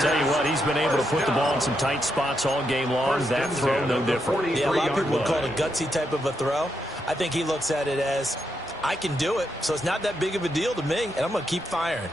Tell you what, he's been able to put the ball in some tight spots all game long. That throw, no different. Yeah, a lot of people would call it a gutsy type of a throw. I think he looks at it as, I can do it, so it's not that big of a deal to me, and I'm going to keep firing.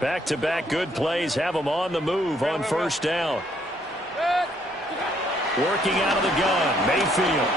Back-to-back good plays have him on the move on 1st down. Working out of the gun, Mayfield.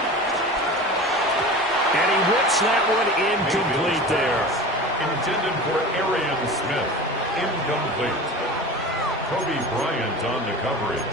And he whips that one incomplete there. Intended for Arian Smith. Incomplete. Kobe Bryant on the coverage.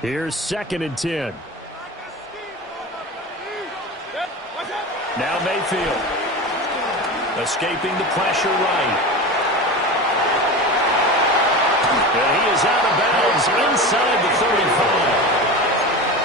Here's 2nd and 10. Now Mayfield. Escaping the pressure right. And he is out of bounds inside the 35.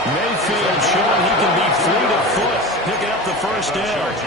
Mayfield showing he can be fleet of foot, picking up the first down.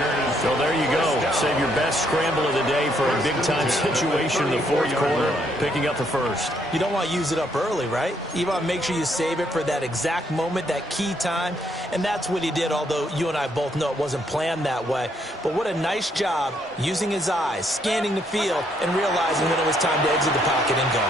So there you go. Save your best scramble of the day for a big-time situation in the fourth quarter, picking up the first. You don't want to use it up early, right? You want to make sure you save it for that exact moment, that key time. And that's what he did, although you and I both know it wasn't planned that way. But what a nice job using his eyes, scanning the field, and realizing when it was time to exit the pocket and go.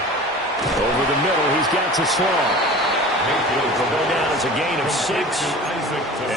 Over the middle, he's got to Sloan. Will go down as a gain of 6,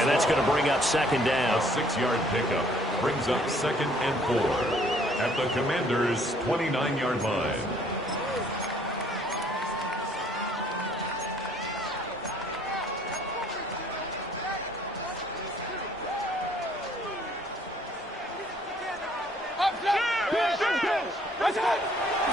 and that's going to bring up second down. A 6-yard pickup brings up 2nd and 4 at the Commanders' 29-yard line.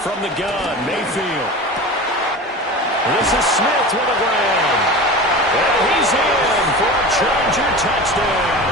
From the gun, Mayfield. This is Smith with a grab. And he's in for a Charger touchdown.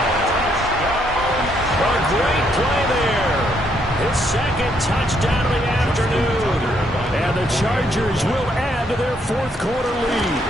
A great play there. His second touchdown of the afternoon. And the Chargers will add to their fourth quarter lead.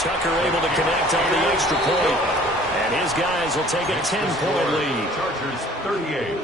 Tucker able to connect on the extra point. And his guys will take a 10-point lead. Chargers 38,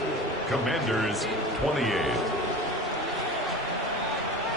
Commanders 28.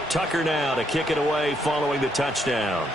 Tucker now to kick it away following the touchdown.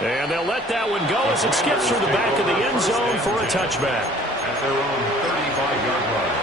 And they'll let that one go as it skips through the back of the end zone for a touchback. At their own 35-yard line.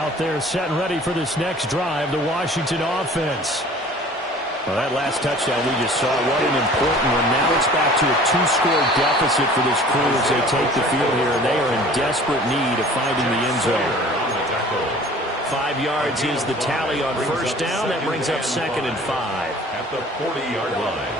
Out there set and ready for this next drive, the Washington offense. Well, that last touchdown we just saw, what an important one. Now it's back to a 2-score deficit for this crew as they take the field here, and they are in desperate need of finding the end zone. 5 yards is the tally on first down. That brings up 2nd and 5. At the 40-yard line.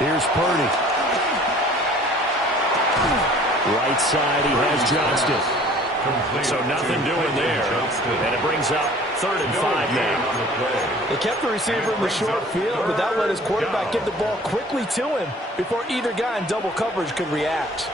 Here's Purdy. Right side, he has Johnston. So nothing doing there. And it brings up 3rd and 5 now. They kept the receiver in the short field, but that let his quarterback get the ball quickly to him before either guy in double coverage could react.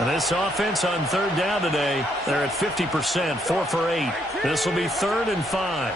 And this offense on 3rd down today, they're at 50%, 4 for 8. This will be 3rd and 5.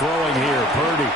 Throwing here, Purdy.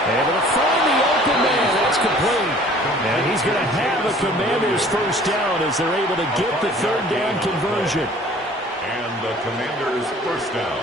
Able to find the open man. That's complete. And he's going to have a Commanders first down as they're able to get the 3rd down conversion. And the Commanders first down.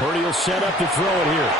Purdy will set up to throw it here.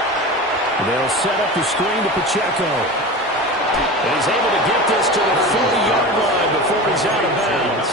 They'll set up the screen to Pacheco. And he's able to get this to the 40-yard line before he's out of bounds.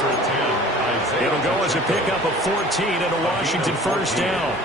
It'll go as a pickup of 14 and a Washington first down.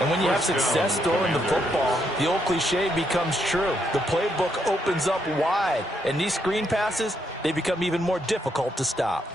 And when you have success throwing the football, the old cliche becomes true. The playbook opens up wide, and these screen passes, they become even more difficult to stop.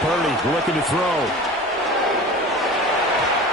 Purdy looking to throw.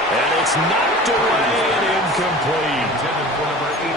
And it's knocked away and incomplete.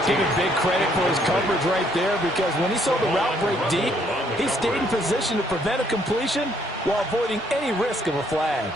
Give him big credit for his coverage right there, because when he saw the route break deep, he stayed in position to prevent a completion while avoiding any risk of a flag.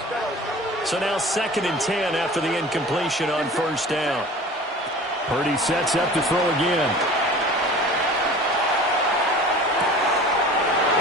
So now 2nd and 10 after the incompletion on first down. Purdy sets up to throw again.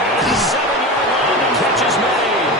And the 7-yard line, the catch is made.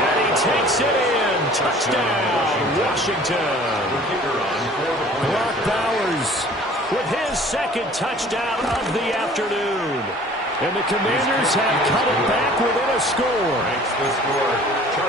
And he takes it in. Touchdown, Washington. Brock Bowers with his 2nd touchdown of the afternoon. And the Commanders have cut it back within a score.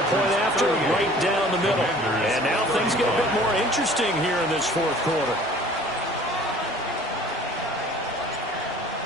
Point after, right down the middle. And now things get a bit more interesting here in this fourth quarter.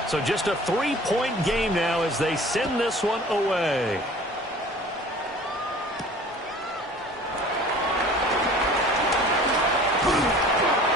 So just a 3-point game now as they send this one away.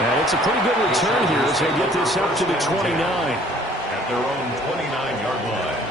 And it's a pretty good return here as they get this up to the 29. At their own 29-yard line.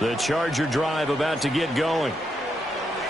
The Charger drive about to get going.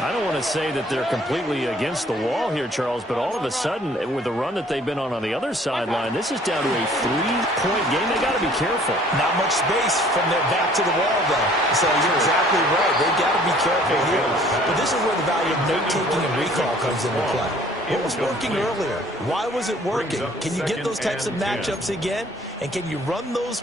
I don't want to say that they're completely against the wall here, Charles, but all of a sudden, with the run that they've been on the other sideline, this is down to a 3-point game. They got to be careful. Not much space from their back to the wall, though. So you're exactly right. They've got to be careful here. But this is where the value of note-taking and recall comes into play. What was working earlier? Why was it working? Can you get those types of matchups again? And can you run those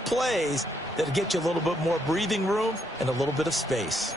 plays that get you a little bit more breathing room and a little bit of space?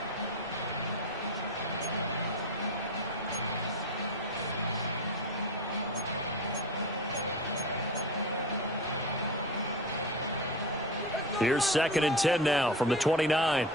Here's 2nd and 10 now from the 29.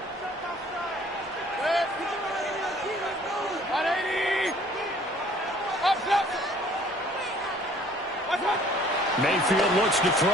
Mayfield looks to throw.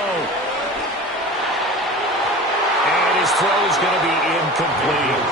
And his throw is going to be incomplete.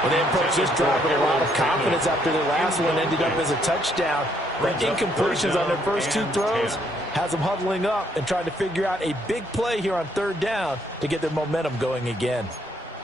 Well, they approached this drive with a lot of confidence after their last one ended up as a touchdown. But incompletions on their first 2 throws has them huddling up and trying to figure out a big play here on 3rd down to get their momentum going again.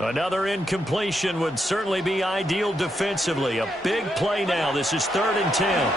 Another incompletion would certainly be ideal defensively. A big play now. This is 3rd and 10.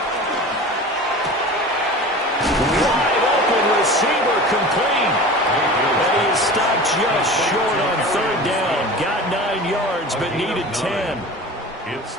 Wide open receiver complete. And he is stopped just short on 3rd down. Got 9 yards, but needed 10.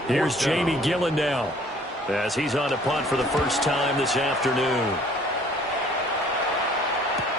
Here's Jamie Gillen now, as he's on to punt for the first time this afternoon.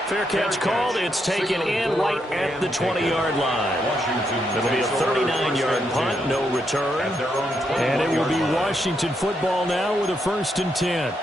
Fair catch called. It's taken in right at the 20-yard line. It'll be a 39-yard punt, no return. And it will be Washington football now with a 1st and 10.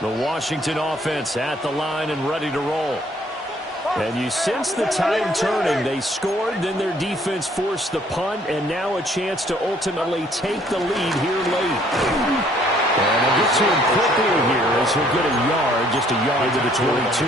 The Washington offense at the line and ready to roll. And you sense the tide turning. They scored, then their defense forced the punt, and now a chance to ultimately take the lead here late. And they'll get to him quickly here as he'll get a yard, just a yard to the 22.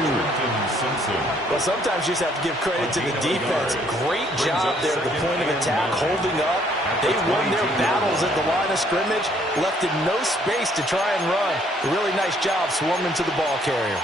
Well, sometimes you just have to give credit to the defense. Great job there at the point of attack, holding up. They won their battles at the line of scrimmage, left in no space to try and run. A really nice job swarming to the ball carrier.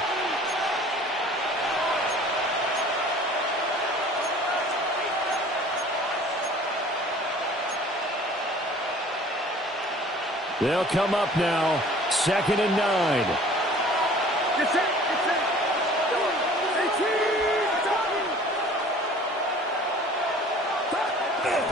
They'll come up now, 2nd and 9.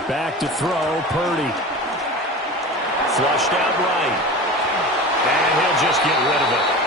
Back to throw, Purdy. Flushed out right. And he'll just get rid of it.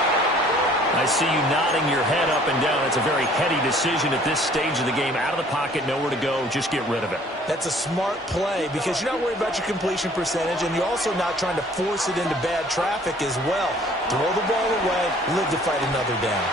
I see you nodding your head up and down. It's a very heady decision at this stage of the game. Out of the pocket, nowhere to go. Just get rid of it. That's a smart play because you're not worried about your completion percentage, and you're also not trying to force it into bad traffic as well. Throw the ball away, live to fight another down.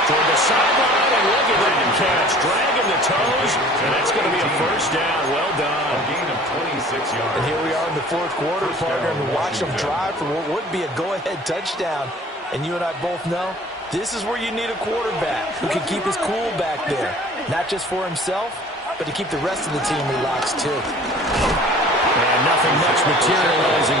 Toward the sideline, and look at that catch. Dragging the toes, and that's going to be a 1st down. Well done. A gain of 26 yards. And here we are in the 4th quarter, partner, and watch them drive for what would be a go-ahead touchdown. And you and I both know this is where you need a quarterback who can keep his cool back there. Not just for himself, but to keep the rest of the team relaxed too. And nothing much materializing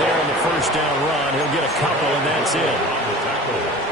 there in the 1st down run. He'll get a couple, and that's it.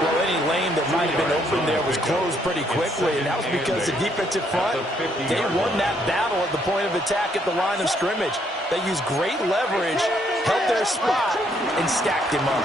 Well, any lane that might have been open there was closed pretty quickly, and that was because the defensive front, they won that battle at the point of attack at the line of scrimmage. They used great leverage, held their spot, and stacked him up.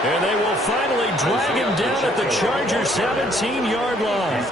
And they will finally drag him down at the Chargers' 17-yard line.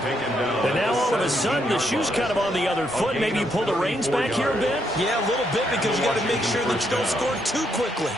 And now all of a sudden the shoe's kind of on the other foot. Maybe you pull the reins back here a bit? Yeah, a little bit because you got to make sure that you don't score too quickly.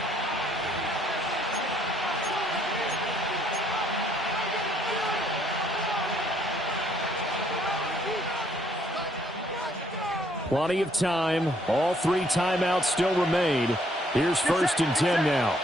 Plenty of time. All 3 timeouts still remain. Here's 1st and 10 now.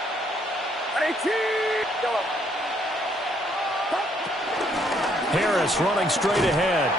Harris running straight ahead.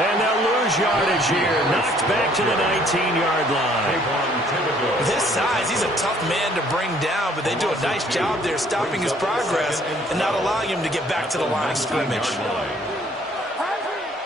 And they'll lose yardage here. Knocked back to the 19-yard line. His size, he's a tough man to bring down, but they do a nice job there stopping his progress and not allowing him to get back to the line of scrimmage.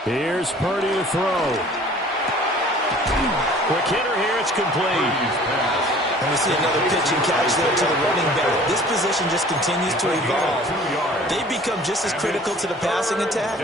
Here's Purdy to throw. Quick hitter here, it's complete. And we see another pitch and catch there to the running back. This position just continues to evolve. They become just as critical to the passing attack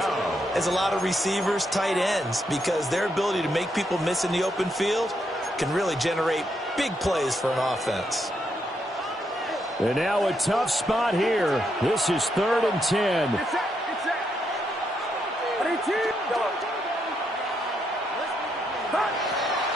as a lot of receivers, tight ends, because their ability to make people miss in the open field can really generate big plays for an offense. And now a tough spot here. This is 3rd and 10.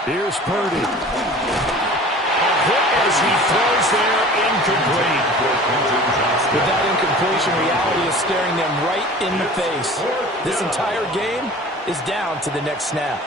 Here's Purdy. As he throws there, incomplete. With that incompletion, reality is staring them right in the face. This entire game is down to the next snap.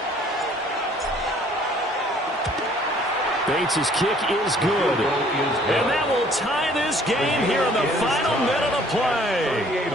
Bates' kick is good. And that will tie this game here in the final minute of play.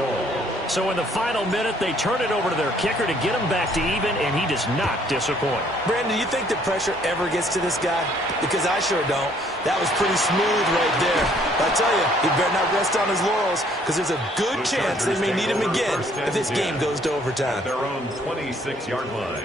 So in the final minute, they turn it over to their kicker to get him back to even, and he does not disappoint. Brandon, do you think that pressure ever gets to this guy? Because I sure don't. That was pretty smooth right there. But I tell you, he better not rest on his laurels, because there's a good chance they may need him again if this game goes to overtime. Their own 26-yard line.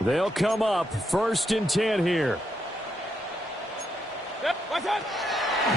They'll come up 1st and 10 here.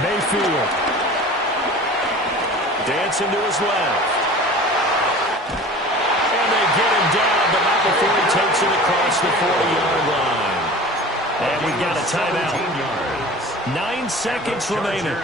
Mayfield. Dancing to his left. And they get him down, but not before he takes it across the 40-yard line. And we've got a timeout. 9 seconds remaining.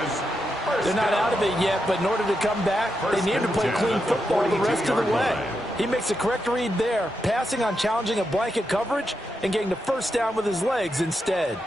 They're not out of it yet, but in order to come back, they need to play clean football the rest of the way. He makes the correct read there, passing on challenging a blanket coverage and getting the first down with his legs instead.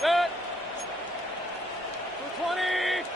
Set. 220.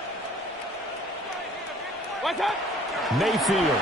What's up? Mayfield.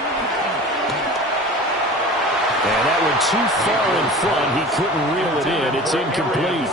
And that went too far in front. He couldn't reel it in. It's incomplete.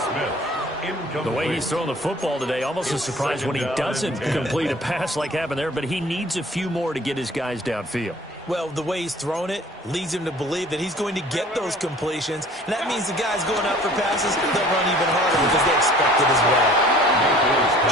The way he's throwing the football today, almost a surprise when he doesn't complete a pass like happened there, but he needs a few more to get his guys downfield. Well, the way he's thrown it leads him to believe that he's going to get those completions. And that means the guys going out for passes, they'll run even harder because they expect it as well.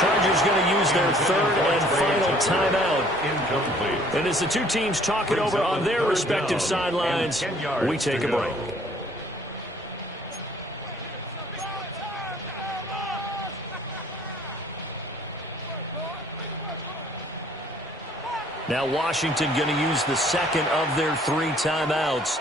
Chargers going to use their 3rd and final timeout. And as the two teams talk it over on their respective sidelines, we take a break. Now Washington going to use the 2nd of their 3 timeouts.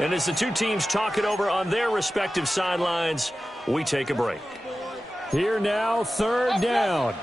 And as the two teams talk it over on their respective sidelines, we take a break. Here now, 3rd down.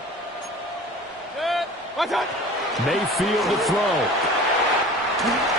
Mayfield to throw.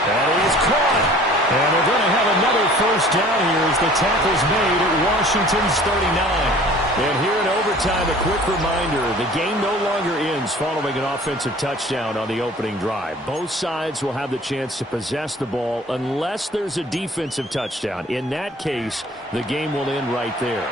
And he's caught. And they're going to have another first down here as the tackle's made at Washington's 39. And here in overtime, a quick reminder, the game no longer ends following an offensive touchdown on the opening drive. Both sides will have the chance to possess the ball unless there's a defensive touchdown. In that case, the game will end right there.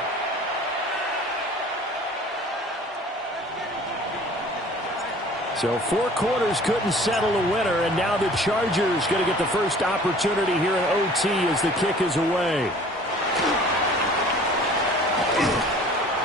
So 4 quarters couldn't settle a winner, and now the Chargers going to get the first opportunity here in OT as the kick is away.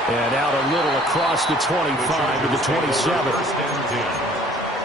And out a little across the 25 to the 27. First and 10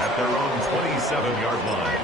at their own 27-yard line.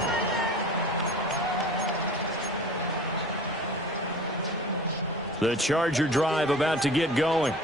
The Charger drive about to get going.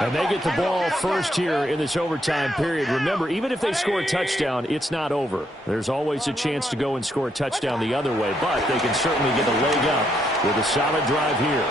And they get the ball first here in this overtime period. Remember, even if they score a touchdown, it's not over. There's always a chance to go and score a touchdown the other way, but they can certainly get a leg up with a solid drive here.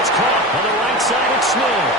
It's caught on the right side of Smith.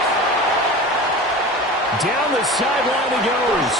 Down the sideline he goes.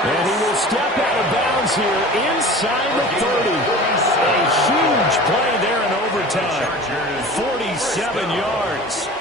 And he will step out of bounds here inside the 30. A huge play there in overtime. 47 yards.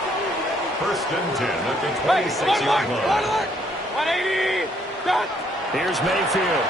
First and 10 at the 26-yard line. 180. Done. Here's Mayfield.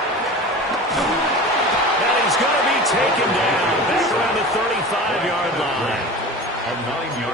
And he's going to be taken down back around the 35-yard line.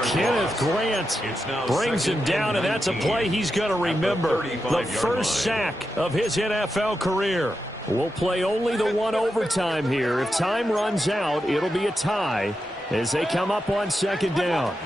Kenneth Grant brings him down, and that's a play he's going to remember. The first sack of his NFL career. We'll play only the 1 overtime here. If time runs out, it'll be a tie. as they come up on second down.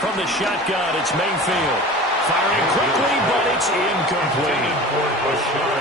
From the shotgun, it's Mayfield. Firing quickly, but it's incomplete.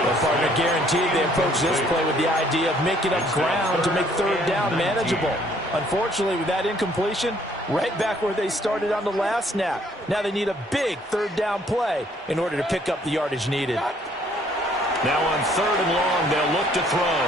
Well, partner, guaranteed they approach this play with the idea of making up ground to make third down manageable. Unfortunately, with that incompletion, right back where they started on the last snap. Now they need a big third down play in order to pick up the yardage needed. Now on third and long, they'll look to throw.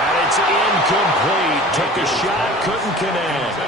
And it's incomplete. Took a shot, couldn't connect.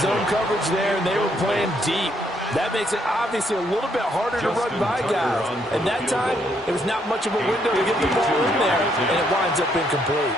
Zone coverage there, and they were playing deep. That makes it obviously a little bit harder to run by guys. And that time, there was not much of a window to get the ball in there, and it winds up incomplete.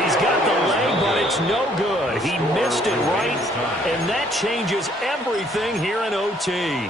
He's got the leg, but it's no good. He missed it right, and that changes everything here in OT.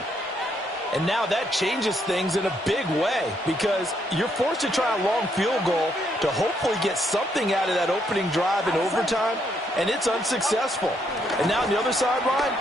And now that changes things in a big way because you're forced to try a long field goal to hopefully get something out of that opening drive in overtime, and it's unsuccessful. And now on the other sideline,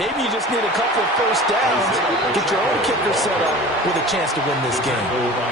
maybe you just need a couple of first downs, get your own kicker set up with a chance to win this game.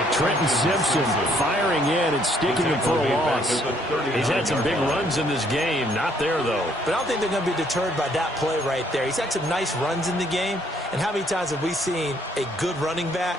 Trenton Simpson firing in and sticking him for a loss. He's had some big runs in this game. Not there, though. But I don't think they're going to be deterred by that play right there. He's had some nice runs in the game. And how many times have we seen a good running back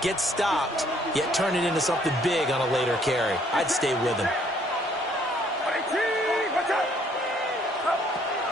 get stopped, yet turn it into something big on a later carry? I'd stay with him.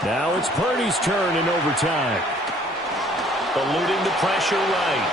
Now it's Purdy's turn in overtime. Eluding the pressure right.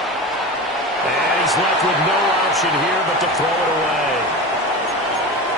And he's left with no option here but to throw it away.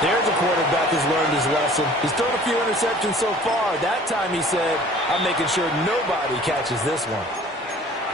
There's a quarterback who's learned his lesson. He's thrown a few interceptions so far. That time he said, I'm making sure nobody catches this one.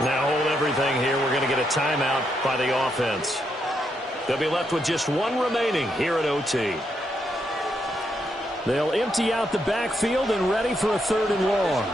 Now hold everything here. We're going to get a timeout by the offense. They'll be left with just one remaining here at OT. They'll empty out the backfield and ready for a third and long.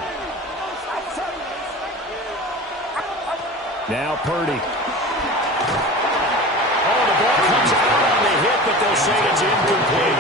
Now Purdy. Oh, the ball comes out on the hit, but they'll say it's incomplete.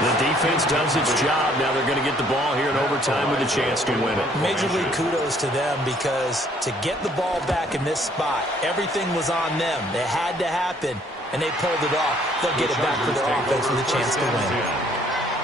The defense does its job. Now they're going to get the ball here in overtime with a chance to win it. Major league kudos to them because to get the ball back in this spot, everything was on them. It had to happen, and they pulled it off. They'll get it back for their offense with a chance to win.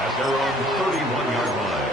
At their own 31-yard line.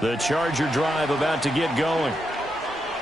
The Charger drive about to get going.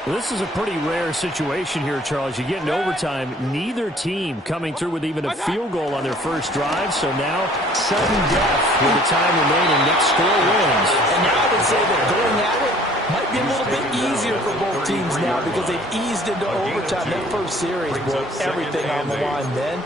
Well, this is a pretty rare situation here, Charles. You get in overtime, neither team coming through with even a field goal on their first drive. So now, sudden death with the time remaining. Next score wins. And now I would say that going at it might be a little bit easier for both teams now because they've eased into overtime. That first series broke everything on the line then.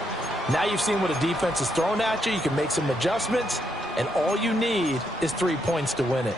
Now you've seen what a defense is thrown at you. You can make some adjustments, and all you need is 3 points to win it.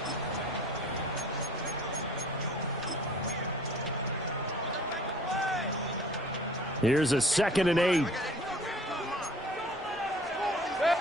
Here's a 2nd and 8.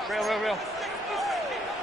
Real.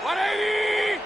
180!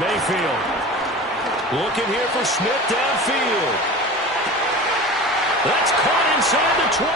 Mayfield. Looking here for Smith downfield. That's caught inside the 20.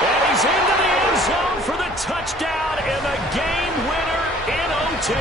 And he's into the end zone for the touchdown and the game winner in OT.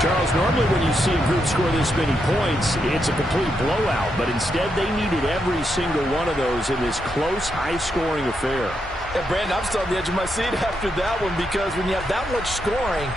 Charles, normally when you see a group score this many points, it's a complete blowout. But instead, they needed every single one of those in this close, high-scoring affair. Yeah, Brandon, I'm still on the edge of my seat after that one because when you have that much scoring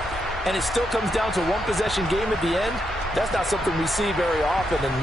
and it still comes down to one possession game at the end, that's not something we see very often. And